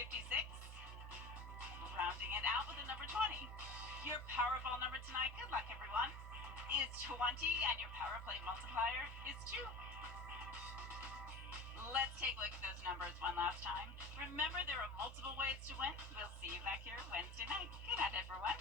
56. Rounding it out with the number 20. Your Powerball number tonight, good luck everyone, is 20, and your Power Play multiplier is 2. Let's take a look at those numbers one last time. Remember, there are multiple ways to win. We'll see you back here Wednesday night. Good night, everyone.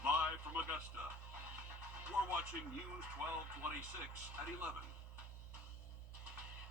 Live from Augusta, we're watching News 1226 at 11.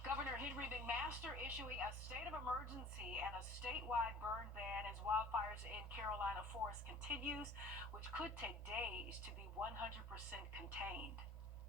Governor Henry McMaster issuing a state of emergency and a statewide burn ban as wildfires in Carolina forest continues, which could take days to be 100% contained.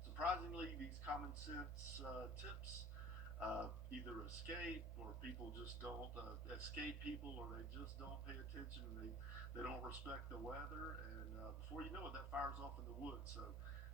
Surprisingly, these common sense tips either escape, or people just don't escape people, or they just don't pay attention. They don't respect the weather, and before you know it, that fire's off in the woods. So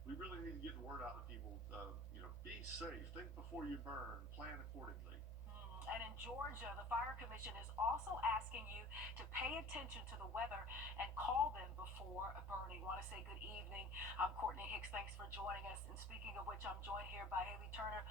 we really need to get the word out to people. Be safe. Think before you burn. Plan accordingly. And in Georgia, the Fire Commission is also asking you to pay attention to the weather and call them before burning. I want to say good evening. I'm Courtney Hicks. Thanks for joining us. And speaking of which, I'm joined here by Haley Turner,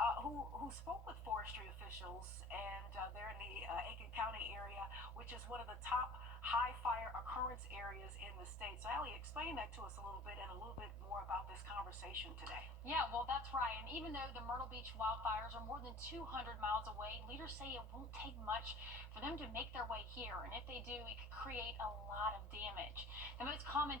who spoke with forestry officials, and they're in the Aiken County area, which is one of the top high fire occurrence areas in the state. So, Haley, explain that to us a little bit and a little bit more about this conversation today. Yeah, well, that's right. And even though the Myrtle Beach wildfires are more than 200 miles away, leaders say it won't take much for them to make their way here. And if they do, it could create a lot of damage. The most common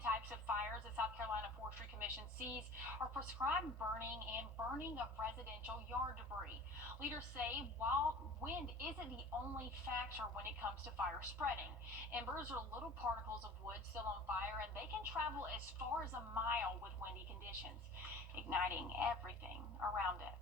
types of fires the South Carolina Forestry Commission sees are prescribed burning and burning of residential yard debris. Leaders say while wind isn't the only factor when it comes to fire spreading, embers are little particles of wood still on fire, and they can travel as far as a mile with windy conditions, igniting everything around it.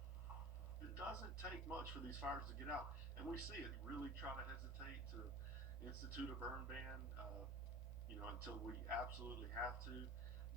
It doesn't take much for these fires to get out, and we see it. Really try to hesitate to institute a burn ban, until we absolutely have to.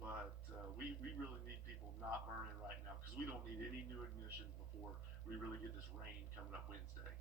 But we really need people not burning right now, because we don't need any new ignition before we really get this rain coming up Wednesday.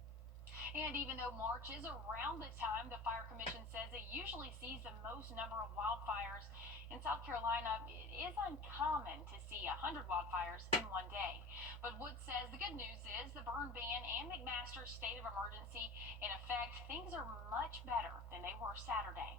And even though March is around the time the Fire Commission says it usually sees the most number of wildfires in South Carolina, it is uncommon to see 100 wildfires in one day. But Wood says the good news is the burn ban and McMaster's state of emergency in effect, things are much better than they were Saturday.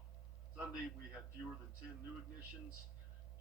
Sunday, we had fewer than 10 new ignitions.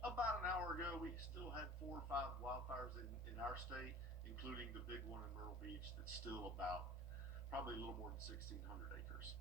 About an hour ago, we still had 4 or 5 wildfires in our state, including the big one in Myrtle Beach that's still about probably a little more than 1,600 acres.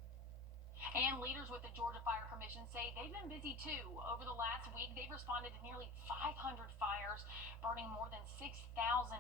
And leaders with the Georgia Fire Commission say they've been busy too. Over the last week, they've responded to nearly 500 fires, burning more than 6,000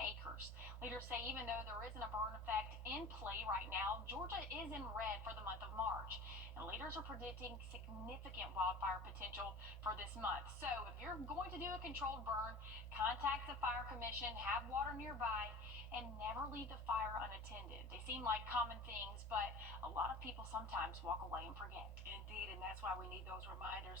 acres. Leaders say even though there isn't a burn effect in play right now, Georgia is in red for the month of March. And leaders are predicting significant wildfire potential for this month. So if you're going to do a controlled burn, contact the Fire Commission, have water nearby, and never leave the fire unattended. They seem like common things, but a lot of people sometimes walk away and forget. Indeed, and that's why we need those reminders.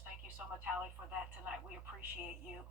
Thank you so much, Hallie, for that tonight. We appreciate you.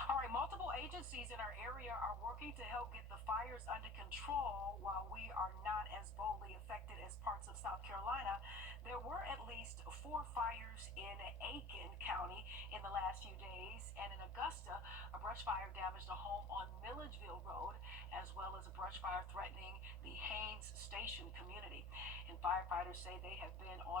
All right, multiple agencies in our area are working to help get the fires under control while we are not as boldly affected as parts of South Carolina. There were at least 4 fires in Aiken County in the last few days, and in Augusta, a brush fire damaged a home on Milledgeville Road, as well as a brush fire threatening the Haynes Station community. And firefighters say they have been on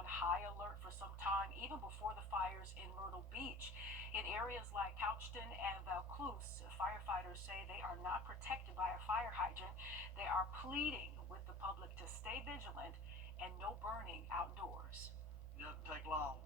high alert for some time, even before the fires in Myrtle Beach. In areas like Couchton and Vaucluse, firefighters say they are not protected by a fire hydrant. They are pleading with the public to stay vigilant and no burning outdoors. It doesn't take long,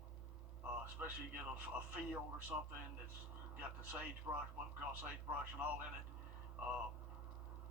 especially you get a field or something that's got the sagebrush, what we call sagebrush and all in it.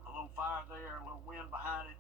A little fire there, a little wind behind it.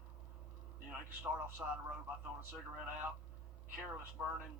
It can start off side of the road by throwing a cigarette out, careless burning.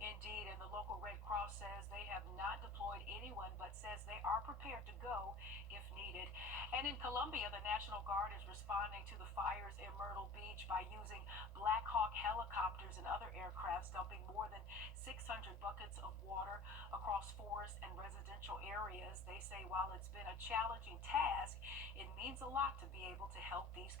Indeed, and the local Red Cross says they have not deployed anyone, but says they are prepared to go if needed. And in Columbia, the National Guard is responding to the fires in Myrtle Beach by using Black Hawk helicopters and other aircrafts, dumping more than 600 buckets of water across forest and residential areas. They say while it's been a challenging task, it means a lot to be able to help these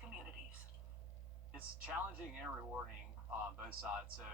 communities. It's challenging and rewarding on both sides. So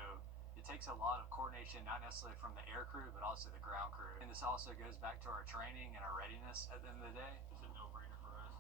it takes a lot of coordination, not necessarily from the air crew, but also the ground crew. And this also goes back to our training and our readiness at the end of the day. It's a no-brainer for us.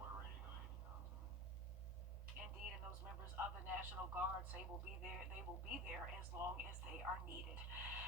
We're ready to go anytime. members of the National Guard say they will be there as long as they are needed.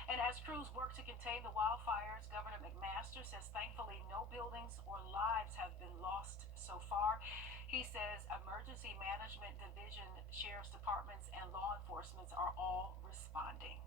And as crews work to contain the wildfires, Governor McMaster says thankfully no buildings or lives have been lost so far. He says Emergency Management Division, sheriff's departments, and law enforcement are all responding.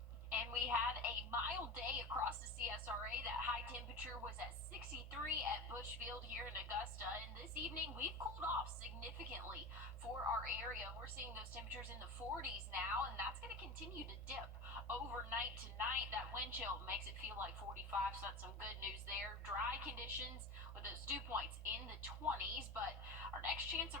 And we had a mild day across the CSRA. That high temperature was at 63 at Bushfield here in Augusta. And this evening, we've cooled off significantly for our area. We're seeing those temperatures in the 40s now, and that's going to continue to dip overnight tonight. That wind chill makes it feel like 45, so that's some good news there. Dry conditions with those dew points in the 20s, but our next chance of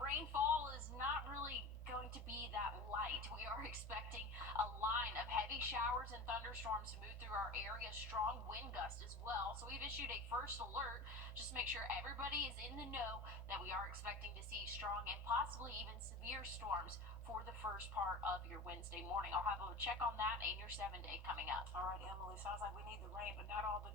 rainfall is not really going to be that light. We are expecting a line of heavy showers and thunderstorms to move through our area, strong wind gusts as well. So we've issued a first alert just to make sure everybody is in the know that we are expecting to see strong and possibly even severe storms for the first part of your Wednesday morning. I'll have a check on that in your 7-day coming up. All right, Emily, sounds like we need the rain, but not all the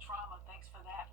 drama. Thanks for that.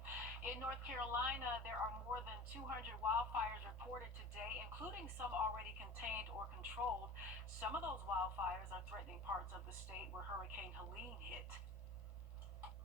In North Carolina, there are more than 200 wildfires reported today, including some already contained or controlled. Some of those wildfires are threatening parts of the state where Hurricane Helene hit.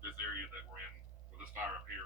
This area that we're in, with this fire up here,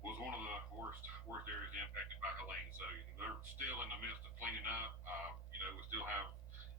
was one of the worst areas impacted by Helene. So they're still in the midst of cleaning up. We still have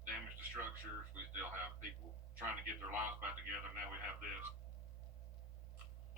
damage to structures. We still have people trying to get their lives back together. Now we have this.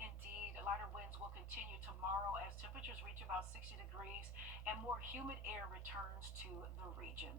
Indeed, lighter winds will continue tomorrow as temperatures reach about 60 degrees and more humid air returns to the region.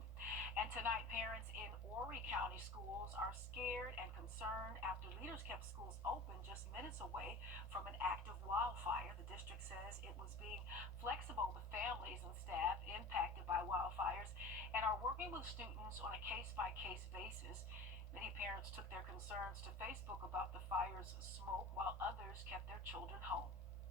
And tonight, parents in Horry County schools are scared and concerned after leaders kept schools open just minutes away from an active wildfire. The district says it was being flexible with families and staff impacted by wildfires and are working with students on a case-by-case basis. Many parents took their concerns to Facebook about the fire's smoke, while others kept their children home.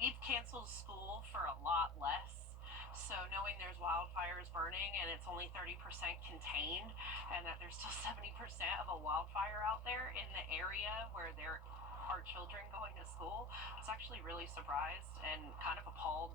We've canceled school for a lot less. So knowing there's wildfires burning and it's only 30% contained and that there's still 70% of a wildfire out there in the area where there are children going to school, I was actually really surprised and kind of appalled.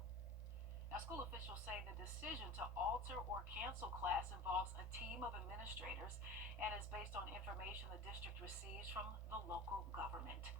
Now, school officials say the decision to alter or cancel class involves a team of administrators and is based on information the district receives from the local government.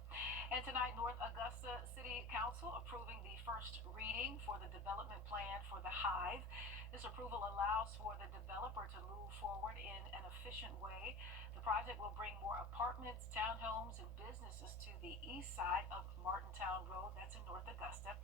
And tonight, North Augusta City Council approving the first reading for the development plan for the Hive. This approval allows for the developer to move forward in an efficient way. The project will bring more apartments, townhomes, and businesses to the east side of Martintown Road. That's in North Augusta.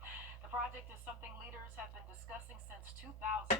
The project is something leaders have been discussing since 2006.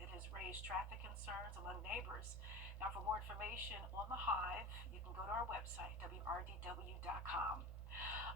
It has raised traffic concerns among neighbors. Now, for more information on the Hive, you can go to our website, wrdw.com.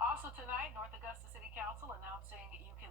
Also tonight, North Augusta City Council announcing you can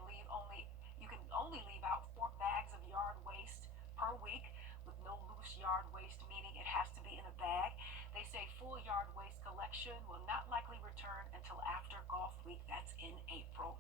only leave out 4 bags of yard waste per week, with no loose yard waste, meaning it has to be in a bag. They say full yard waste collection will not likely return until after golf week. That's in April.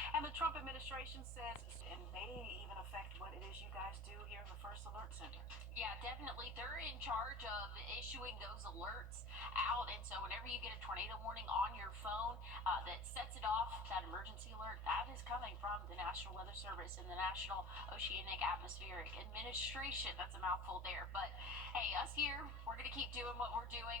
And the Trump administration says it may even affect what it is you guys do here in the First Alert Center. Yeah, definitely. They're in charge of issuing those alerts out. And so whenever you get a tornado warning on your phone that sets it off, that emergency alert, that is coming from the National Weather Service and the National Oceanic Atmospheric Administration. That's a mouthful there. But hey, us here, we're going to keep doing what we're doing,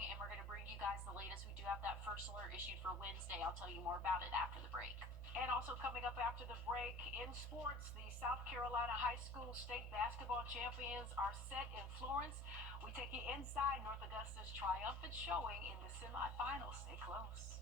and we're going to bring you guys the latest. We do have that first alert issued for Wednesday. I'll tell you more about it after the break. And also coming up after the break, in sports, the South Carolina High School State Basketball Champions are set in Florence. We take you inside North Augusta's triumphant showing in the semifinals. Stay close.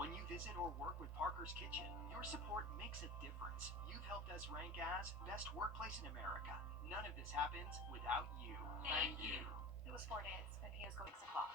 When you visit or work with Parker's Kitchen, your support makes a difference. You've helped us rank as Best Workplace in America. None of this happens without you. Thank you. It was 4 days, and he is going 6 o'clock.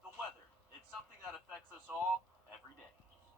The weather, it's something that affects us all every day.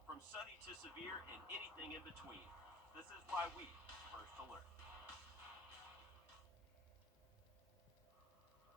From sunny to severe and anything in between. This is why we First Alert.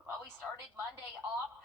Well, we started Monday off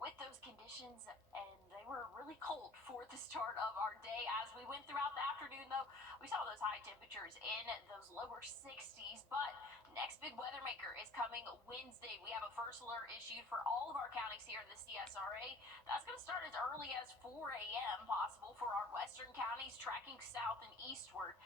with those conditions, and they were really cold for the start of our day. As we went throughout the afternoon, though, we saw those high temperatures in those lower 60s. But next big weather maker is coming Wednesday. We have a first alert issued for all of our counties here in the CSRA. That's going to start as early as 4 a.m. possible for our western counties, tracking south and eastward.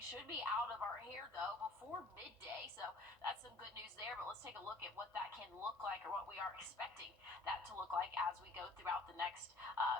morning should be out of our hair, though, before midday. So that's some good news there. But let's take a look at what that can look like, or what we are expecting that to look like as we go throughout the next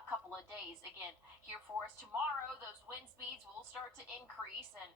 couple of days. Again, here for us tomorrow, those wind speeds will start to increase, and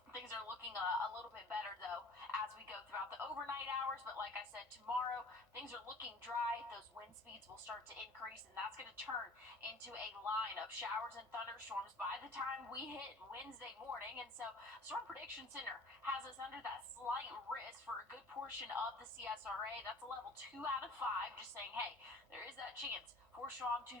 things are looking a little bit better, though, as we go throughout the overnight hours. But like I said, tomorrow, things are looking dry. Those wind speeds will start to increase, and that's going to turn into a line of showers and thunderstorms by the time we hit Wednesday morning. And so, Storm Prediction Center has us under that slight risk for a good portion of the CSRA. That's a level 2 out of 5, just saying, hey, there is that chance for strong to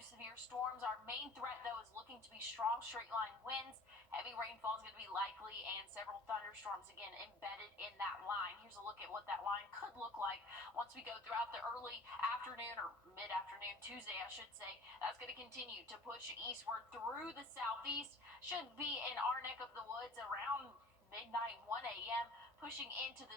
severe storms. Our main threat, though, is looking to be strong straight line winds. Heavy rainfall is going to be likely, and several thunderstorms, again, embedded in that line. Here's a look at what that line could look like once we go throughout the early afternoon, or mid-afternoon, Tuesday, I should say. That's going to continue to push eastward through the southeast. Should be in our neck of the woods around midnight, 1 a.m., pushing into the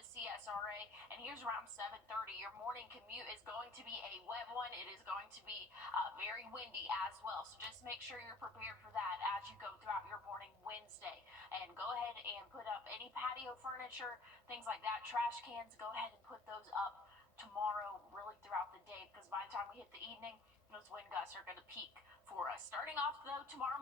CSRA. And here's around 7:30. Your morning commute is going to be a wet one. It is going to be very windy as well. So just make sure you're prepared for that as you go throughout your morning Wednesday. And go ahead and put up any patio furniture, things like that, trash cans. Go ahead and put those up tomorrow, really throughout the day, because by the time we hit the evening, those wind gusts are going to peak for us. Starting off, though, tomorrow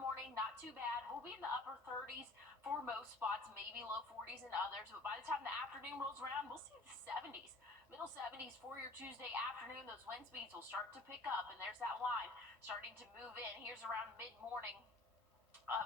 morning, not too bad. We'll be in the upper 30s for most spots, maybe low 40s in others. But by the time the afternoon rolls around, we'll see the 70s. Middle 70s for your Tuesday afternoon. Those wind speeds will start to pick up, and there's that line starting to move in. Here's around mid-morning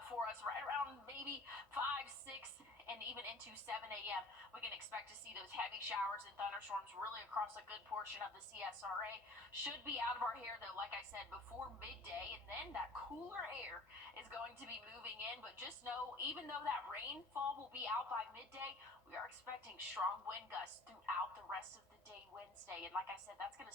for us, right around maybe 5, 6, and even into 7 a.m. We can expect to see those heavy showers and thunderstorms really across a good portion of the CSRA. Should be out of our hair, though, like I said, before midday, and then that cooler air is going to be moving in. But just know, even though that rainfall will be out by midday, we are expecting strong wind gusts throughout the rest of the day Wednesday. And like I said, that's going to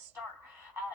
start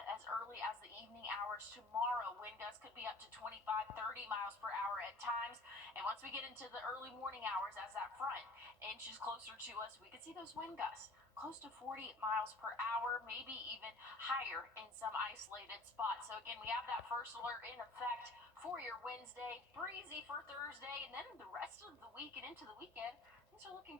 as early as the evening hours tomorrow. Wind gusts could be up to 25, 30 miles per hour at times. And once we get into the early morning hours, as that front inches closer to us, we could see those wind gusts close to 40 miles per hour, maybe even higher in some isolated spots. So again, we have that first alert in effect for your Wednesday, breezy for Thursday, and then the rest of the week and into the weekend, things are looking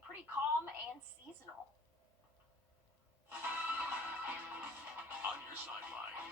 pretty calm and seasonal. On Your Sideline,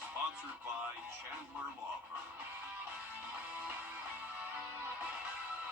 sponsored by Chandler Law Firm.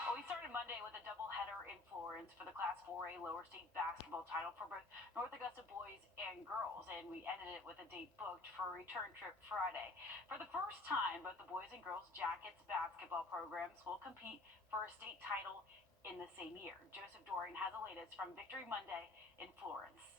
Well, we started Monday with a doubleheader in Florence for the Class 4A lower state basketball title for both North Augusta boys and girls, and we ended it with a date booked for a return trip Friday. For the first time, both the boys and girls Jackets basketball programs will compete for a state title in the same year. Joseph Doring has the latest from Victory Monday in Florence.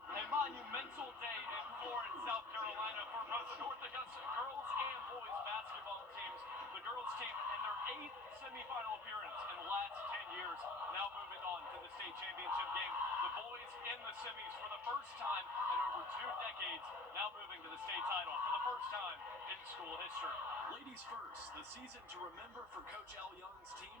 A monumental day in Florence, South Carolina for both the North Augusta girls and boys basketball teams. The girls team in their 8th semifinal appearance in the last 10 years, now moving on to the state championship game. The boys in the semis for the first time in over 2 decades, now moving to the state title for the first time in school history. Ladies first, the season to remember for Coach Al Young's team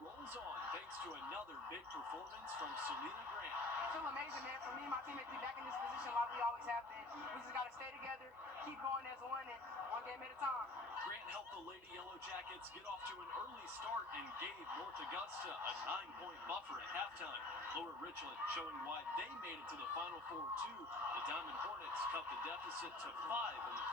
rolls on thanks to another big performance from Selena Grant. I feel amazing, man. For me and my teammates to be back in this position like we always have been. We just got to stay together, keep going as one, and one game at a time. Grant helped the Lady Yellow Jackets get off to an early start and gave North Augusta a 9-point buffer at halftime. Laura Richland showing why they made it to the Final Four, too. The Diamond Hornets cut the deficit to 5 in the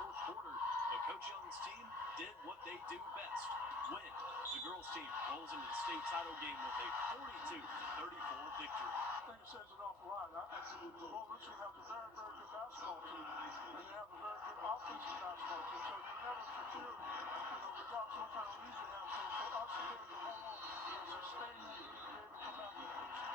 fourth quarter, but Coach Young's team did what they do best, win. The girls' team rolls into the state title game with a 42-34 victory. I think it says an awful lot. Laura Richland has a very, very good basketball team, and they have a very good offensive basketball team, so you never for sure, regardless of what kind of lead you have. So for us to be able to hold and sustain that lead, to be able to come back and finish the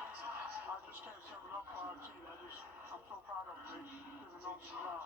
game, I just can't say enough for our team. I'm so proud of them. They did an awesome job.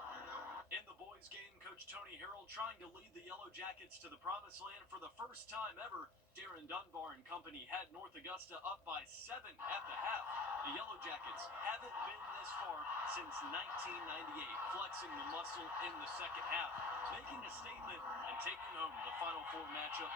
In the boys' game, Coach Tony Harrell trying to lead the Yellow Jackets to the promised land for the first time ever. Darren Dunbar and company had North Augusta up by 7 at the half. The Yellow Jackets haven't been this far since 1998, flexing the muscle in the second half, making a statement and taking home the Final Four matchup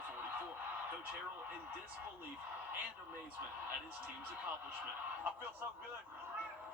55-44. Coach Harrell in disbelief and amazement at his team's accomplishment. I feel so good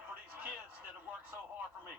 for these kids that have worked so hard for me.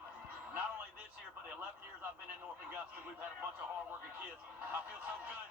Not only this year, but the 11 years I've been in North Augusta, we've had a bunch of hard-working kids. I feel so good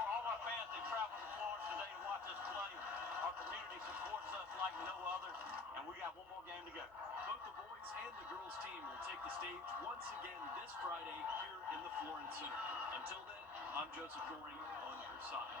for all our fans, they traveled to Florence today to watch us play. Our community supports us like no other, and we got one more game to go. Both the boys and the girls team will take the stage once again this Friday here in the Florence Center. Until then, I'm Joseph Goring on your side.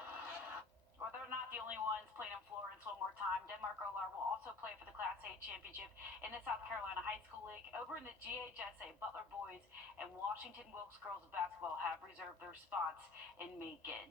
Well, they're not the only ones playing in Florence one more time. Denmark Olar will also play for the Class A championship in the South Carolina High School League. Over in the GHSA, Butler boys and Washington Wilkes girls basketball have reserved their spots in Macon.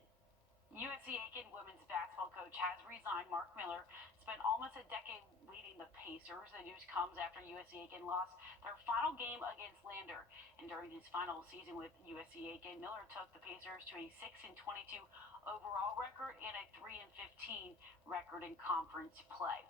USC Aiken women's basketball coach has resigned. Mark Miller spent almost a decade leading the Pacers. The news comes after USC Aiken lost their final game against Lander. And during his final season with USC Aiken, Miller took the Pacers to a 6-22 overall record and a 3-15 record in conference play.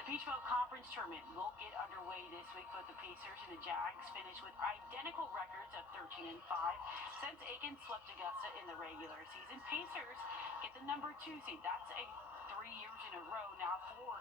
The Peach Belt Conference Tournament will get underway this week. Both the Pacers and the Jags finished with identical records of 13-5 since Aiken swept Augusta in the regular season. Pacers get the number 2 seed. That's a 3 years in a row now for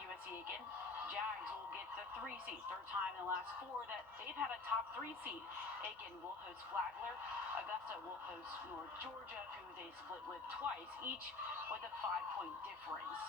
USC Aiken. Jags will get the 3 seed, third time in the last 4 that they've had a top 3 seed. Aiken will host Flagler. Augusta will host North Georgia, who they split with twice, each with a 5-point difference.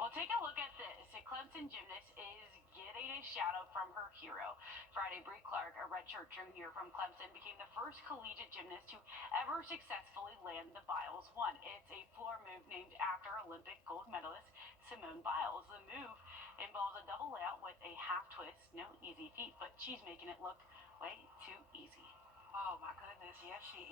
Well, take a look at this. A Clemson gymnast is getting a shout-out from her hero. Friday, Bree Clark, a redshirt junior from Clemson, became the first collegiate gymnast to ever successfully land the Biles 1. It's a floor move named after Olympic gold medalist Simone Biles. The move involves a double layout with a half twist. No easy feat, but she's making it look way too easy. Oh my goodness, yes she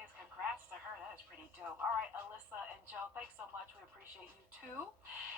is. Congrats to her. That is pretty dope. All right, Alyssa and Joe, thanks so much. We appreciate you too.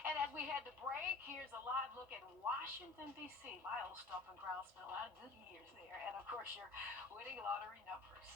And as we head to break, here's a live look at Washington, D.C. My old stomping ground. Spent a lot of good years there. And of course, your winning lottery numbers.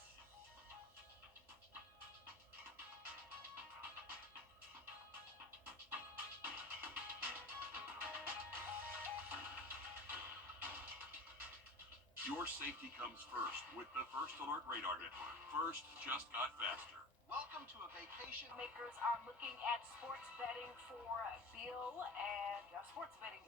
Your safety comes first with the First Alert Radar Network. First just got faster. Welcome to a vacation. Makers are looking at sports betting for Bill and sports betting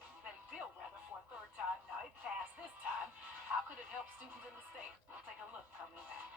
Bill rather for a third time. Now it passed this time. How could it help students in the state? We'll take a look coming back.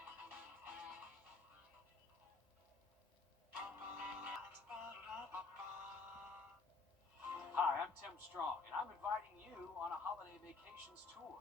Hi, I'm Tim Strong, and I'm inviting you on a holiday vacations tour.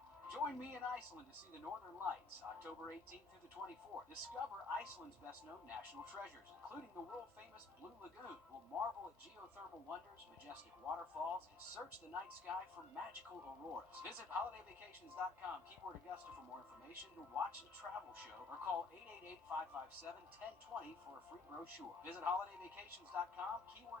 Join me in Iceland to see the Northern Lights, October 18th through the 24th. Discover Iceland's best-known national treasures, including the world-famous Blue Lagoon. We'll marvel at geothermal wonders, majestic waterfalls, and search the night sky for magical auroras. Visit holidayvacations.com, keyword Augusta for more information, to watch the travel show, or call 888-557-1020 for a free brochure. Visit holidayvacations.com, keyword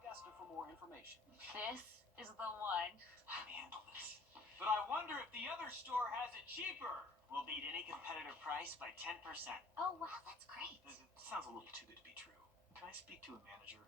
Augusta for more information. This is the one. I handle this. But I wonder if the other store has it cheaper. We'll beat any competitor price by 10%. Oh, wow, that's great. It sounds a little too good to be true. Can I speak to a manager?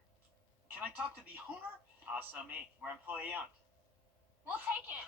Can I talk to the owner? Also me. We're employee owned. We'll take it.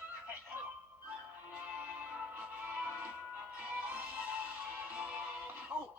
Oh!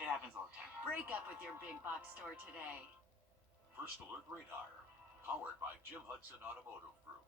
It happens all the time. Break up with your big box store today. First Alert Radar, powered by Jim Hudson Automotive Group.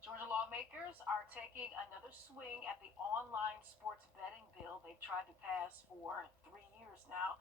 Georgia lawmakers are taking another swing at the online sports betting bill they've tried to pass for 3 years now.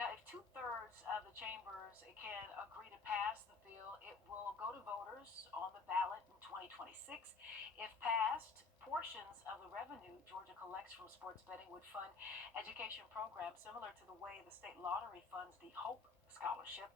Now, if 2/3 of the chambers can agree to pass the bill, it will go to voters on the ballot in 2026. If passed, portions of the revenue Georgia collects from sports betting would fund education programs similar to the way the state lottery funds the Hope Scholarship.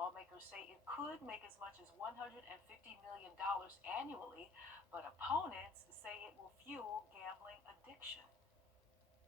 Lawmakers say it could make as much as $150 million annually, but opponents say it will fuel gambling addiction.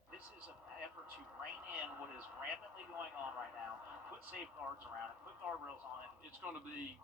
This is an effort to rein in what is rampantly going on right now, put safeguards around it, put guardrails on it. It's going to be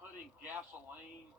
putting gasoline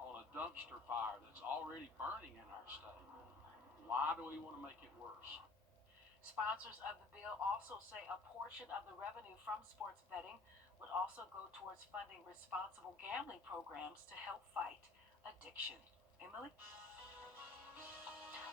on a dumpster fire that's already burning in our state. Why do we want to make it worse? Sponsors of the bill also say a portion of the revenue from sports betting would also go towards funding responsible gambling programs to help fight addiction. Emily?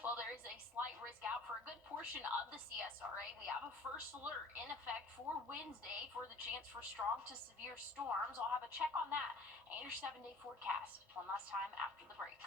Well, there is a slight risk out for a good portion portion of the CSRA, we have a first alert in effect for Wednesday for the chance for strong to severe storms. I'll have a check on that and your 7-day forecast one last time after the break.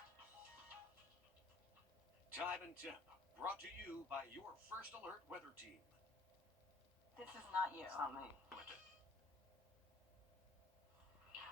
Time and temp, brought to you by your First Alert weather team. This is not you. It's not me.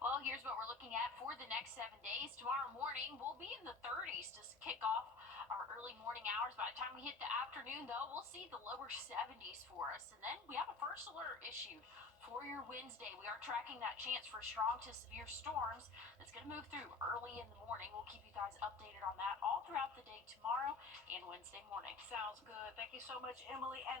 Well, here's what we're looking at for the next 7 days. Tomorrow morning, we'll be in the 30s to kick off our early morning hours. By the time we hit the afternoon, though, we'll see the lower 70s for us. And then we have a first alert issued for your Wednesday. We are tracking that chance for strong to severe storms that's going to move through early in the morning. We'll keep you guys updated on that all throughout the day tomorrow and Wednesday morning. Sounds good. Thank you so much, Emily, and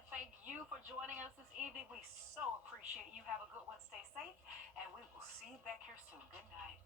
thank you for joining us this evening. We so appreciate you. Have a good one. Stay safe, and we will see you back here soon. Good night.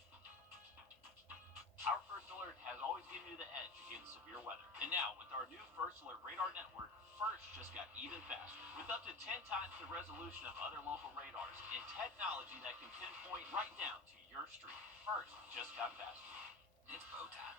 Our First Alert has always given you the edge against severe weather. And now, with our new First Alert radar network, First just got even faster. With up to 10 times the resolution of other local radars and technology that can pinpoint right down to your street. First just got faster. It's bow time.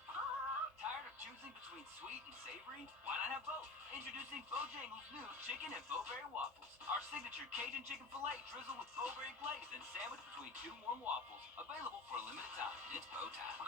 Tired of choosing between sweet and savory? Why not have both? Introducing Bojangles' new chicken and bowberry waffles. Our signature Cajun chicken filet drizzled with bowberry glaze and sandwiched between 2 warm waffles. Available for a limited time. It's bow time.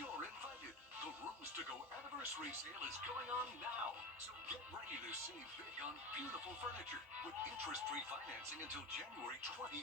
You're invited. The Rooms to Go anniversary sale is going on now. So get ready to save big on beautiful furniture with interest-free financing until January 2030.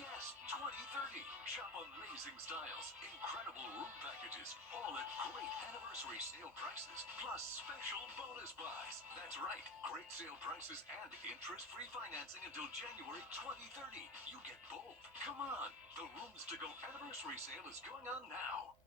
Yes, 2030. Shop amazing styles, incredible room packages, all at great anniversary sale prices, plus special bonus buys. That's right, great sale prices and interest-free financing until January 2030. You get both. Come on, the Rooms to Go anniversary sale is going on now.